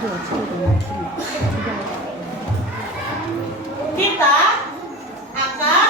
Kita akan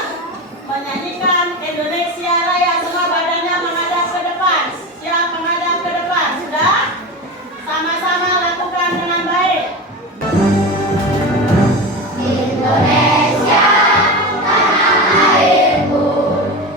menyanyikan Indonesia Raya. Semua badannya menghadap ke depan. Siap menghadap ke depan? Sudah? Sama-sama lakukan dengan baik. Indonesia, tanah airku,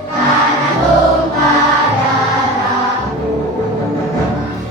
tanah tumpah darahku.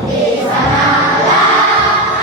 Di sanalah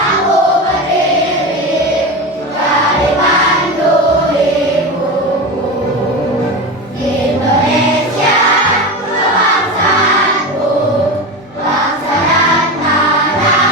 aku berdiri, dari pandu ibuku. Indonesia, kebangsaanku, bangsa dan tanah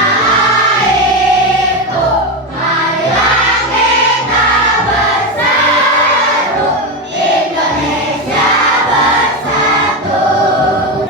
airku. Marilah kita berseru, Indonesia bersatu.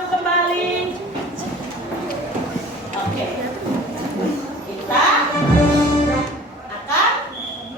Kembali. Oke. Kita akan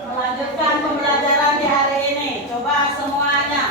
melanjutkan pembelajaran di hari ini. Coba semuanya.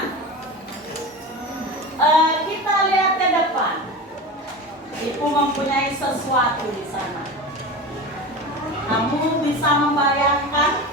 Kita lihat ke depan. Ibu mempunyai sesuatu di sana. Kamu bisa membayangkan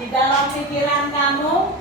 di dalam pikiran kamu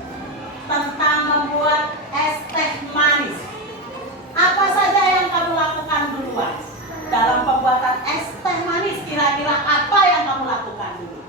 tentang membuat es teh manis. Apa saja yang kamu lakukan duluan dalam pembuatan es teh manis? Kira-kira apa yang kamu lakukan dulu?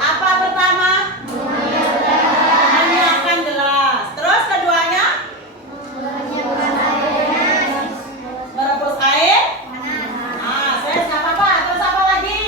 Apa pertama? Menyiapkan gelas. Terus keduanya? Merebus air? Saya nggak apa-apa. Terus apa lagi?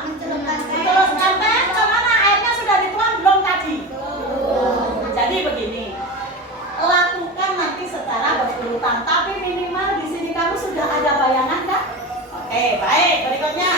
Mencelupkan teh kemana? Airnya sudah dituang belum tadi? Jadi begini, lakukan nanti secara berurutan, tapi minimal di sini kamu sudah ada bayangan kan? Oke, baik. Berikutnya,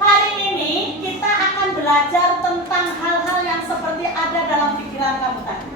hari ini kita akan belajar tentang hal-hal yang seperti ada dalam pikiran kamu tadi.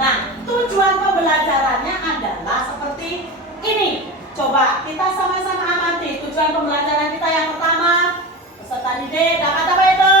Nah, tujuan pembelajarannya adalah seperti ini. Coba kita sama-sama amati tujuan pembelajaran kita yang pertama. Peserta didik dapat apa itu?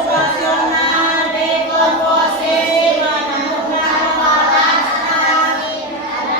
Operasional, dekomposisi, menemukan kepala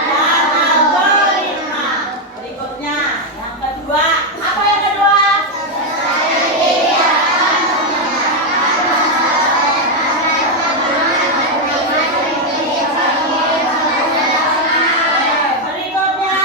dan algoritma. Berikutnya, yang kedua. Apa yang kedua? Berikutnya,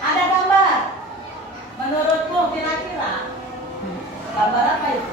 ada gambar. Menurutmu kira-kira gambar apa itu?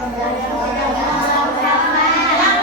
Yang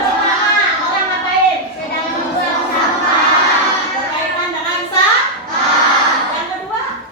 pertama, orang ngapain? Sedang membuang sampah. Berkaitan dengan sampah. Yang kedua?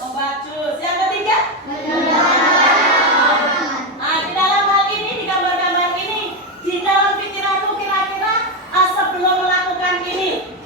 Membacus. Yang ketiga? Di dalam hal ini, di gambar-gambar ini, di dalam pikiranmu kira-kira sebelum melakukan ini,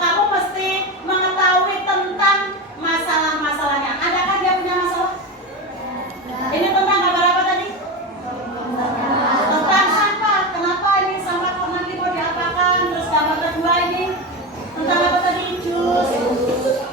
kamu mesti mengetahui tentang masalah-masalahnya. Adakah dia punya masalah? Ini tentang gambar apa tadi? Tentang sampah. Kenapa ini sampah kok nanti mau diapakan? Terus gambar kedua ini tentang apa tadi? Jus.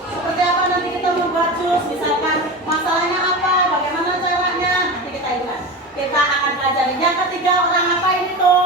Seperti apa nanti kita membuat jus? Misalkan masalahnya apa? Bagaimana caranya? Nanti kita lihat. Kita akan pelajari. Yang ketiga, orang ngapain itu?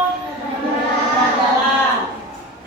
Jalan.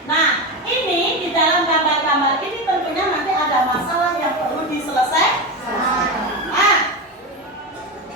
Nah, ini di dalam gambar-gambar ini tentunya nanti ada masalah yang perlu diselesaikan.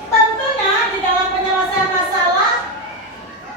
Tentunya di dalam penyelesaian masalah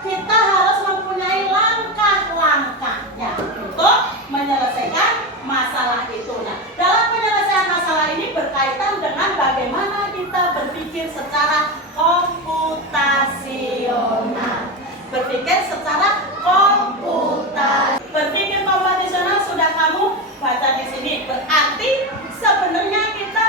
kita harus mempunyai langkah-langkahnya untuk menyelesaikan masalah itu. Nah, dalam penyelesaian masalah ini berkaitan dengan bagaimana kita berpikir secara komputasional. Berpikir secara komputasi. Berpikir komputasional sudah kamu baca di sini. Berarti sebenarnya kita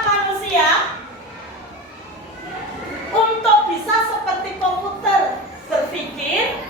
manusia untuk bisa seperti komputer berpikir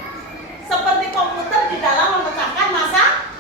seperti komputer di dalam memecahkan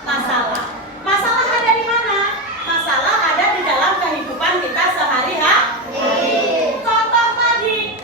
masalah. Masalah ada di mana? Masalah ada di dalam kehidupan kita sehari-hari. Contoh tadi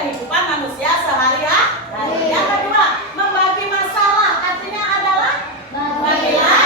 kehidupan manusia sehari-hari. Yang kedua, membagi masalah artinya adalah bagilah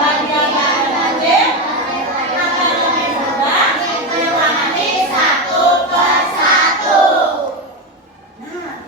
bagian-bagian kecil agar lebih mudah ditangani satu persatu. Nah,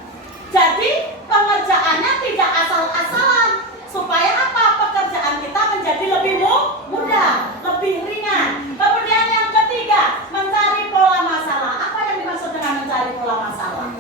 jadi pengerjaannya tidak asal-asalan. Supaya apa? Pekerjaan kita menjadi lebih mudah, lebih ringan. Kemudian yang ketiga, mencari pola masalah. Apa yang dimaksud dengan mencari pola masalah?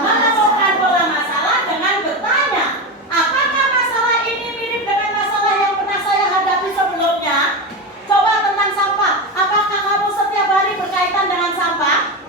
Menemukan pola masalah dengan bertanya, apakah masalah ini mirip dengan masalah yang pernah saya hadapi sebelumnya? Coba tentang sampah. Apakah kamu setiap hari berkaitan dengan sampah?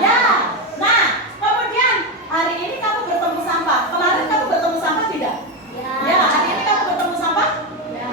Ya. Nah, kemudian hari ini kamu bertemu sampah. Kemarin kamu bertemu sampah tidak? Ya. Hari ini kamu bertemu sampah?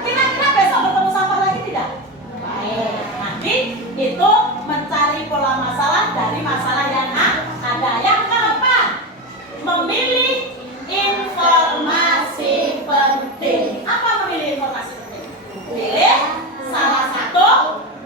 Kira-kira besok bertemu sampah lagi tidak? Baik. Nanti itu mencari pola masalah dari masalah yang ada. Yang keempat, memilih informasi penting. Apa memilih informasi penting? Pilih salah satu,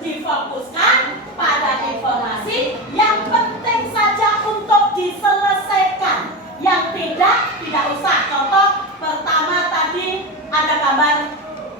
difokuskan pada informasi yang penting saja untuk diselesaikan. Yang tidak usah. Contoh pertama tadi ada gambar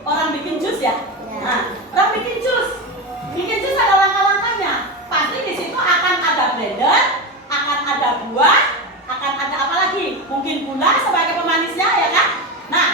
orang bikin jus ya. Nah, orang bikin jus. Bikin jus ada langkah-langkahnya. Pasti di situ akan ada blender, akan ada buah, akan ada apa lagi? Mungkin gula sebagai pemanisnya ya kan? Nah,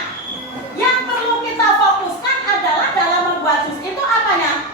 yang perlu kita fokuskan adalah dalam membuat jus itu apanya?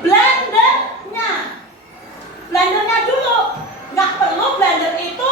Blendernya. Blendernya dulu. Nggak perlu blender itu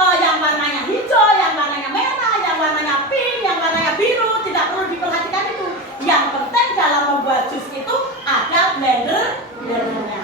yang warnanya hijau, yang warnanya merah, yang warnanya pink, yang warnanya biru. Tidak perlu diperhatikan itu. Yang penting dalam membuat jus itu ada blendernya.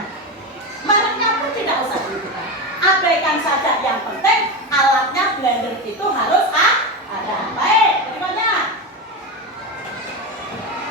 Mereknya pun tidak usah dibuka. Abaikan saja, yang penting alatnya blender itu harus ada. Baik, berikutnya.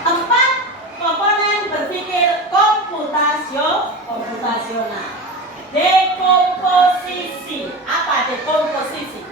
4. Komponen berpikir komputasional. Dekomposisi. Apa dekomposisi?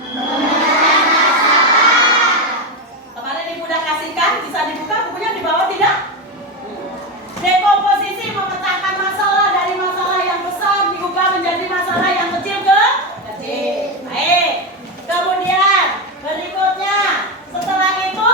Kemarin Ibu udah kasihkan, bisa dibuka bukunya di bawah tidak? Dekomposisi memecahkan masalah dari masalah yang besar diubah menjadi masalah yang kecil ke kecil. Baik. Kemudian berikutnya, setelah itu,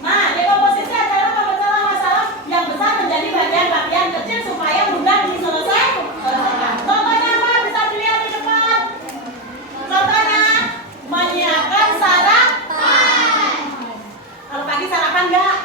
nah dekomposisi adalah pemecahan masalah yang besar menjadi bagian-bagian kecil supaya mudah diselesaikan. Contohnya apa? Bisa dilihat di depan. Contohnya menyiapkan sarapan. Kalau pagi sarapan enggak?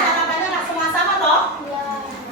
Sarapannya nggak semua sama toh?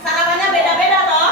Sarapannya beda-beda toh?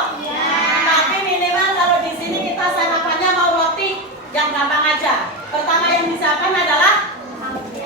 Tapi minimal kalau di sini kita sarapannya mau roti yang gampang aja. Pertama yang disiapkan adalah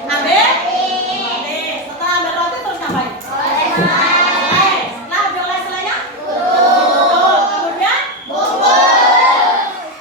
ambil roti. Setelah ambil roti terus ngapain? Setelah dioles selainya? Kemudian?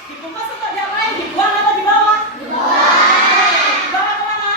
Dibungkus untuk diapain? Dibuang atau dibawa? Dibawa kemana?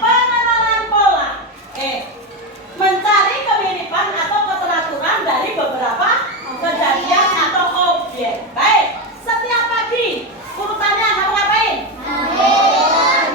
Pengenalan pola. Mencari kemiripan atau keteraturan dari beberapa kejadian atau objek. Baik, setiap pagi urutannya kamu ngapain?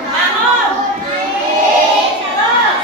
Bangun. Terus.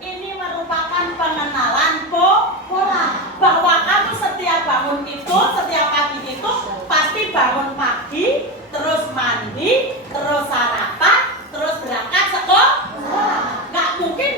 Ini merupakan pengenalan pola bahwa kamu setiap bangun itu, setiap pagi itu pasti bangun pagi, terus mandi, terus sarapan, terus berangkat sekolah. Nggak mungkin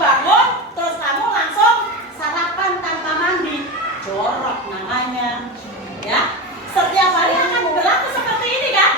bangun terus kamu langsung sarapan tanpa mandi. Jorok namanya. Ya, setiap hari akan berlaku seperti ini kan?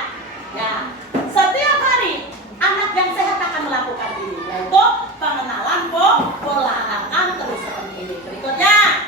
Ya, setiap hari anak yang sehat akan melakukan ini, yaitu pengenalan pola akan terus seperti ini. Berikutnya,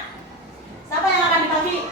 siapa yang akan dibagi?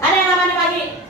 Ada yang akan dibagi?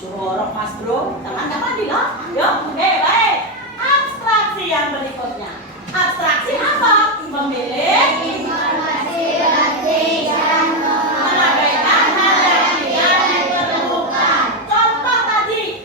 Jorok Mas Bro, jangan mandi lah. Yuk, oke, baik. Abstraksi yang berikutnya. Abstraksi apa? Memilih informasi penting dan mengabaikan hal yang tidak diperlukan. Contoh tadi,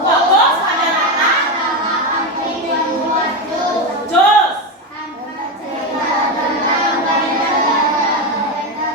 fokus pada kata jus.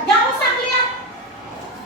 Gak usah lihat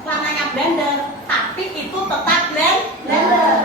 warnanya blender, tapi itu tetap blender.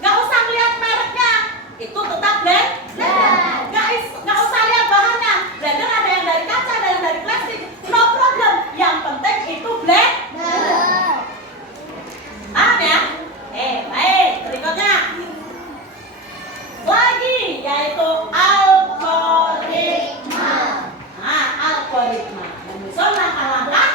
Gak usah lihat mereknya, itu tetap blender. Gak usah lihat bahan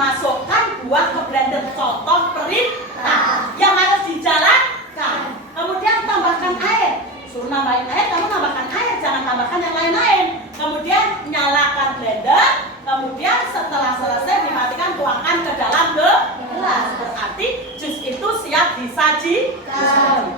masukkan buah ke blender. Contoh perintah yang harus dijalankan. Kemudian tambahkan air. Suruh nambahin air, kamu tambahkan air, jangan tambahkan yang lain-lain. Kemudian nyalakan blender. Kemudian setelah selesai dimatikan, tuangkan ke dalam gelas. Berarti jus itu siap disajikan.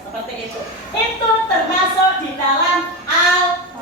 Seperti itu. Itu termasuk di dalam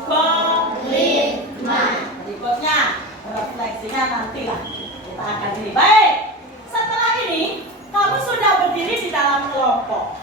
algoritma. Berikutnya refleksinya nantilah kita akan ini. Baik. Setelah ini kamu sudah berdiri di dalam kelompok.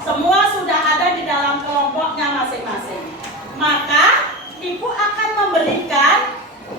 Semua sudah ada di dalam kelompoknya masing-masing. Maka ibu akan memberikan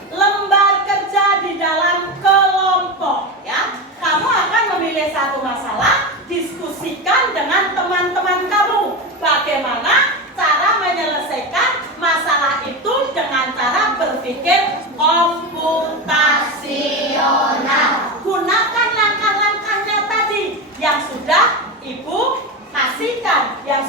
lembar kerja di dalam kelompok, ya. Kamu akan memilih satu masalah, diskusikan dengan teman-teman kamu. Bagaimana cara menyelesaikan masalah itu dengan cara berpikir komputasional. Gunakan langkah-langkahnya tadi yang sudah ibu kasihkan, yang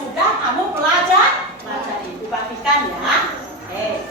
sudah kamu pelajari. Ibu bagikan ya.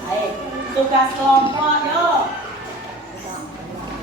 Baik. Tugas kelompok, yuk.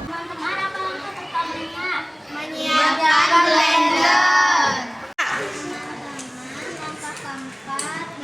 Teman-teman, apa langkah pertamanya? Menyiapkan blender. Langkah keempat,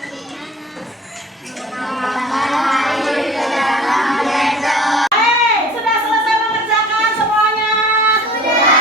menambahkan air ke dalam blender. Sudah selesai mengerjakan semuanya? Sudah.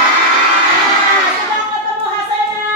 Sudah ketemu hasilnya?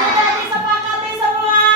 Sudah disepakati semua?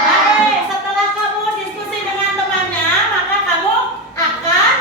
Baik, setelah kamu diskusi dengan temannya, maka kamu akan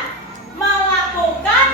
melakukan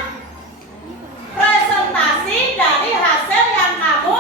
presentasi dari hasil yang kamu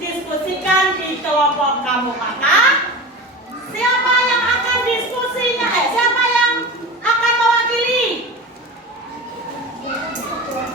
diskusikan di kelompok kamu. Maka siapa yang akan diskusinya? Siapa yang akan mewakili?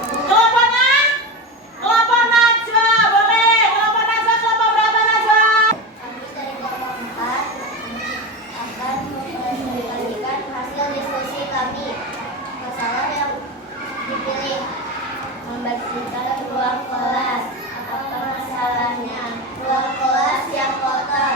Kelompoknya? Kelompok Najwa, boleh. Kelompok Najwa, kelompok berapa Najwa? Kami dari kelompok 4 akan mempresentasikan hasil diskusi kami. Masalah yang dipilih, membersihkan ruang kelas. Apa masalahnya? Ruang kelas yang kotor.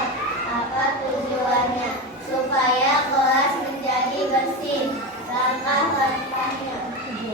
Apa tujuannya? Supaya kelas menjadi bersih.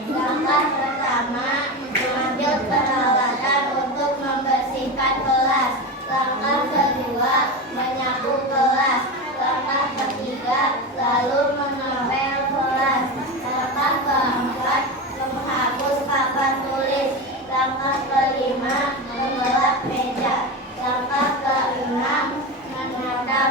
Langkah pertama, mengambil peralatan untuk membersihkan kelas. Langkah kedua, menyapu kelas. Langkah ketiga, lalu mengepel kelas. Langkah keempat, menghapus papan tulis. Langkah kelima, mengelap meja. Langkah keenam, menata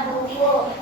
buku.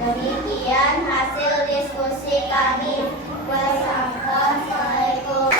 Demikian hasil diskusi kami. Wassalamualaikum.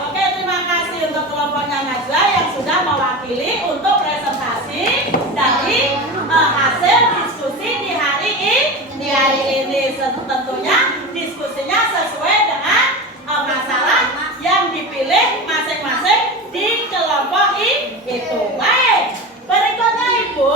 Oke, terima kasih untuk kelompoknya Najwa yang sudah mewakili untuk presentasi dari hasil diskusi di hari ini. Tentunya diskusinya sesuai dengan masalah yang dipilih masing-masing di kelompok itu. Baik, berikutnya Ibu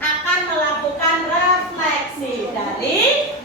akan melakukan refleksi dari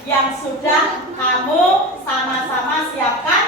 yang sudah kamu sama-sama siapkan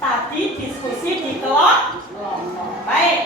tadi diskusi di kelompok. Baik.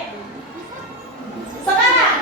Sekarang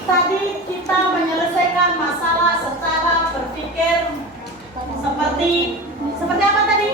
tadi kita menyelesaikan masalah secara berpikir seperti apa tadi?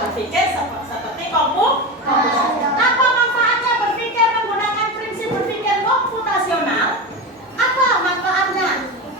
Berpikir seperti komputasional. Apa manfaatnya berpikir menggunakan prinsip berpikir komputasional? Apa manfaatnya?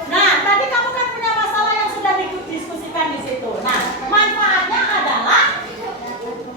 Nah, tadi kamu kan punya masalah yang sudah didiskusikan di situ. Nah, manfaatnya adalah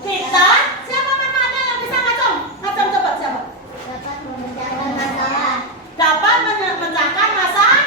kita, siapa manfaatnya yang bisa ngacung? Ngacung coba siapa? Dapat memecahkan masalah. Dapat memecahkan masalah.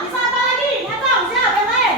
Bisa apa lagi? Ngacung, siapa yang lain?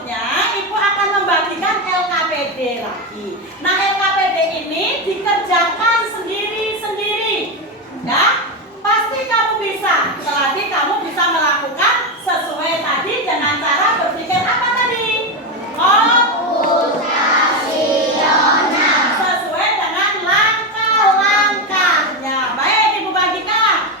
lagi. Nah, LKPD ini dikerjakan sendiri-sendiri. Ya, pasti kamu bisa. Selagi kamu bisa melakukan sesuai tadi dengan cara berpikir apa tadi? Komputasional. Sesuai dengan langkah-langkahnya. Baik, Ibu bagikan.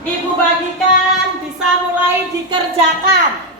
Ibu bagikan bisa mulai dikerjakan.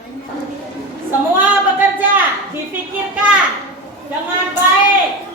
Semua bekerja, dipikirkan dengan baik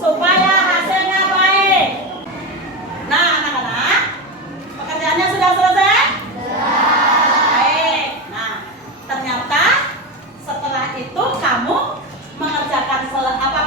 supaya hasilnya baik. Nah, anak-anak, pekerjaannya sudah selesai? Baik. Nah, ternyata setelah itu kamu mengerjakan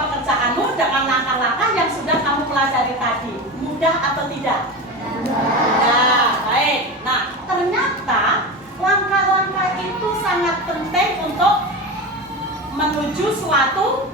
pekerjaanmu dengan langkah-langkah yang sudah kamu pelajari tadi. Mudah atau tidak? Mudah. Baik. Nah, ternyata langkah-langkah itu sangat penting untuk menuju suatu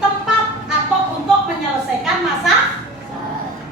tempat atau untuk menyelesaikan masalah.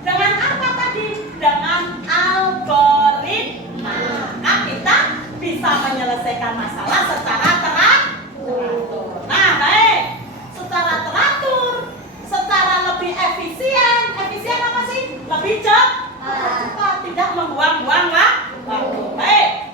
Dengan apa tadi? Dengan algoritma. Maka kita bisa menyelesaikan masalah secara teratur. Nah, baik. Secara teratur, secara lebih efisien. Efisien apa sih? Lebih cepat, tidak membuang-buang waktu. Baik.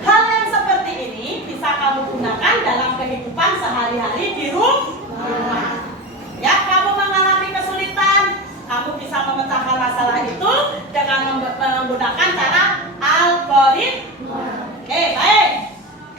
Hal yang seperti ini bisa kamu gunakan dalam kehidupan sehari-hari di rumah. Ya, kamu mengalami kesulitan, kamu bisa memecahkan masalah itu dengan menggunakan cara algoritma. Oke, baik.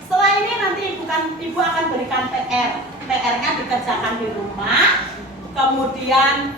Setelah ini nanti ibu akan berikan PR. PR-nya dikerjakan di rumah. Kemudian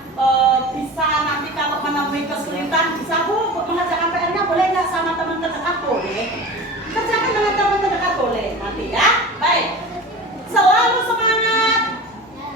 bisa nanti kalau menemui kesulitan, bisa Bu mengerjakan PR-nya boleh nggak sama teman terdekat? Boleh. Kerjakan dengan teman terdekat boleh nanti ya. Baik. Selalu semangat.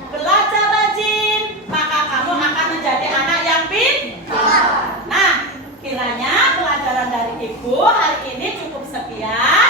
Belajar rajin, maka kamu akan menjadi anak yang pintar. Nah, kiranya pelajaran dari Ibu hari ini cukup sekian.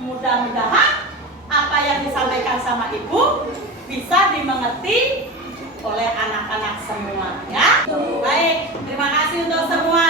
Mudah-mudahan apa yang disampaikan sama Ibu bisa dimengerti oleh anak-anak semua ya. Baik, terima kasih untuk semua.